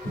Ini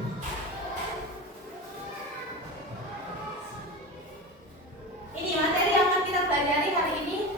materi yang akan kita pelajari hari ini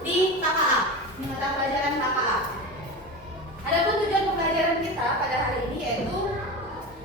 di KKA, mata pelajaran KKA. Adapun tujuan pembelajaran kita pada hari ini yaitu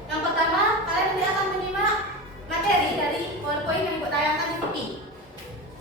yang pertama, kalian nanti akan menyimak materi dari PowerPoint yang tayangkan di TV,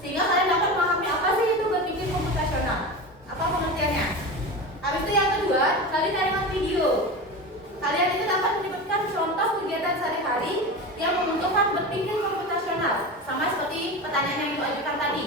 sehingga kalian dapat memahami apa sih itu berpikir komputasional, apa pengertiannya. Habis itu yang kedua, melalui tayangan video, kalian itu dapat menyebutkan contoh kegiatan sehari-hari yang membutuhkan berpikir komputasional, sama seperti pertanyaan yang Ibu ajukan tadi.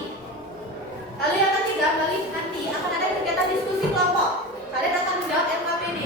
Lalu yang ketiga, melalui nanti akan ada kegiatan diskusi kelompok. Kalian akan menjawab LKPD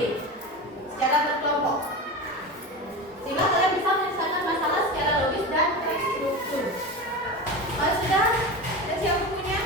secara berkelompok, sehingga kalian bisa menyelesaikan masalah secara logis dan terstruktur. Kalau sudah siap bukunya?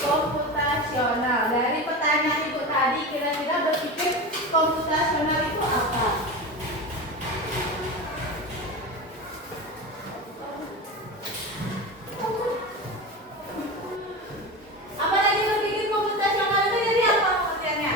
Komputasional. Dari pertanyaan Ibu tadi, kira-kira berpikir komputasional itu apa? Apa tadi berpikir komputasional itu jadi apa pengertiannya?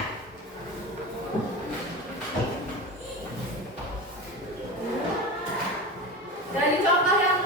Dari contoh yang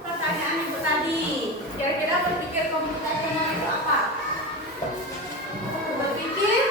pertanyaan Ibu tadi, kira-kira berpikir komputasional itu apa? Berpikir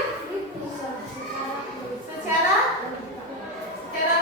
secara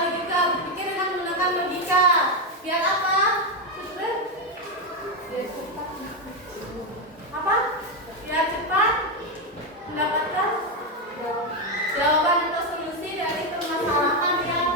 logika, berpikir dengan menggunakan logika. Biar apa? Apa? Biar cepat mendapatkan jawaban atau solusi dari permasalahan yang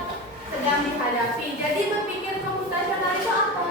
sedang dihadapi. Jadi berpikir komputasional itu apa?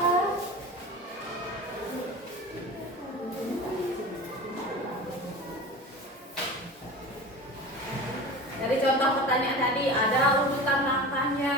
Dari contoh pertanyaan tadi ada urutan langkahnya.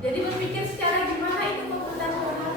Jadi berpikir secara gimana itu komputasional?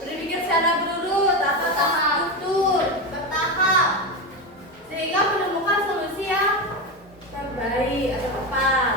Berpikir secara berurut atau terstruktur, bertahap, sehingga menemukan solusi yang terbaik atau tepat.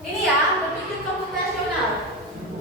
Ini ya, berpikir komputasional.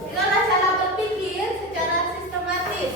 Itu adalah cara berpikir secara sistematis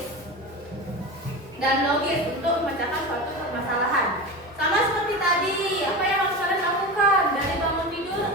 dan logis untuk memecahkan suatu permasalahan. Sama seperti tadi, apa yang harus kalian lakukan dari bangun tidur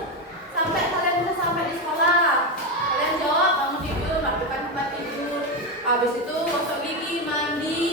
sampai kalian bisa sampai di sekolah. Kalian jawab bangun tidur, lakukan tempat tidur, habis itu gosok gigi, mandi,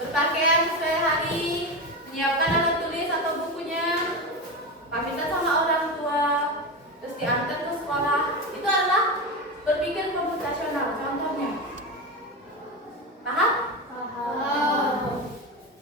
berpakaian sesuai hari, menyiapkan alat tulis atau bukunya, pamitan sama orang tua, terus diantar ke sekolah. Itu adalah berpikir komputasional. Contohnya, paham?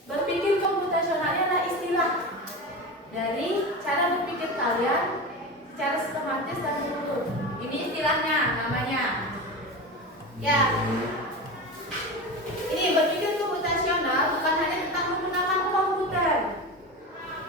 Berpikir komputasional adalah istilah dari cara berpikir kalian secara sistematis dan berurut. Ini istilahnya, namanya. Ya. Ini berpikir komputasional bukan hanya tentang menggunakan komputer.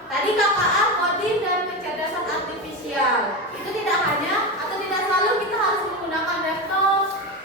Tadi KKA, coding dan kecerdasan artifisial. Itu tidak hanya atau tidak selalu kita harus menggunakan laptop,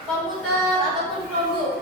komputer ataupun Chromebook.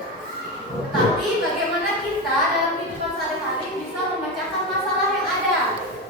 Tapi bagaimana kita dalam kehidupan sehari-hari bisa memecahkan masalah yang ada,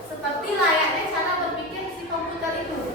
seperti layaknya cara berpikir si komputer itu,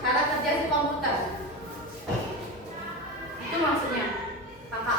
cara kerja si komputer. Itu maksudnya. KKA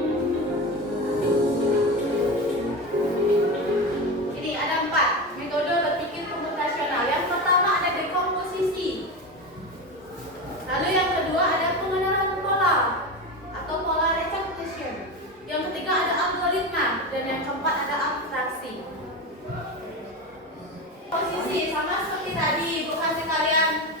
tadi, bukan sekalian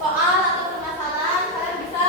soal atau permasalahan, kalian bisa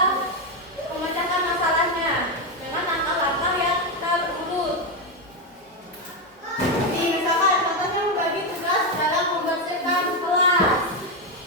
memecahkan masalahnya dengan langkah-langkah yang terurut. Misalkan contohnya membagi tugas dalam membersihkan kelas.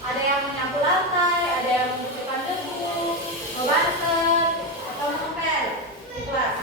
Ada yang menyapu lantai, ada yang membersihkan debu, membanter, atau mengepel di kelas.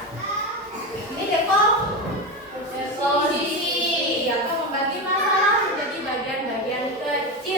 Ini dekomposisi atau membagi masalah menjadi bagian-bagian kecil.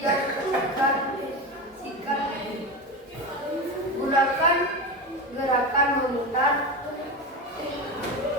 Ketiga, sikat gigi. Gunakan gerakan memutar.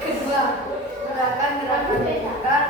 Kedua, gerakan memutar.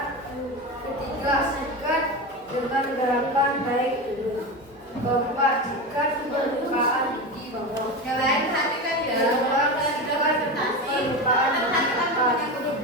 Ketiga, sikat dengan gerakan naik turun. Keempat, sikat permukaan gigi bawah. Yang lain perhatikan ya. Kalau sudah presentasi, perhatikan yang belum.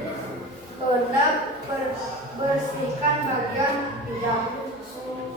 Keenam, bersihkan bagian pinggang.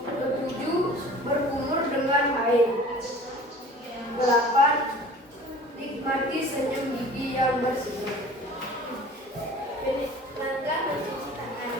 Ketujuh, berkumur dengan air. 8, nikmati senyum gigi yang bersih. Langkah mencuci tangan.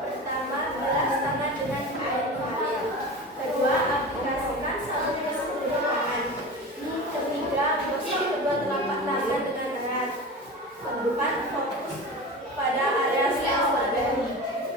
Pertama, beras tangan dengan air mengalir. Kedua, aplikasikan sabun bersih di tangan. Ketiga, gosok kedua telapak tangan dengan erat. Keempat, fokus pada area sel badan.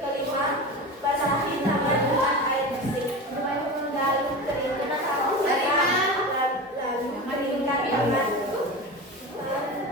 Kelima, basahi tangan dengan air bersih. Lalu keringkan tangan. Lalu keringkan tangan.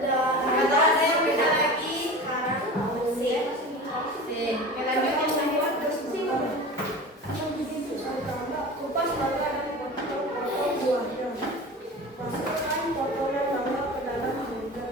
Kalau ada yang bisa lagi, lanjut yang kupas mangga dan potong buahnya. Masukkan potongan mangga ke dalam blender.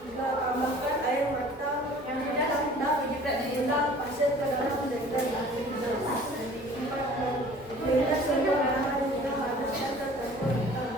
Juga tambahkan air matang yang sudah ditambah pasir ke dalam blender. Blender semua bahan yang sudah habiskan ke campur hitam.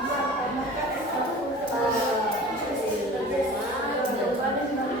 Tambahkan es campur ke dalam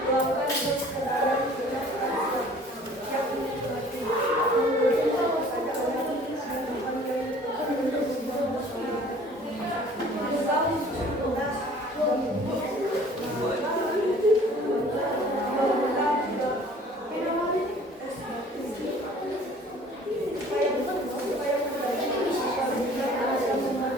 tuangkan jus ke dalam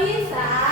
bisa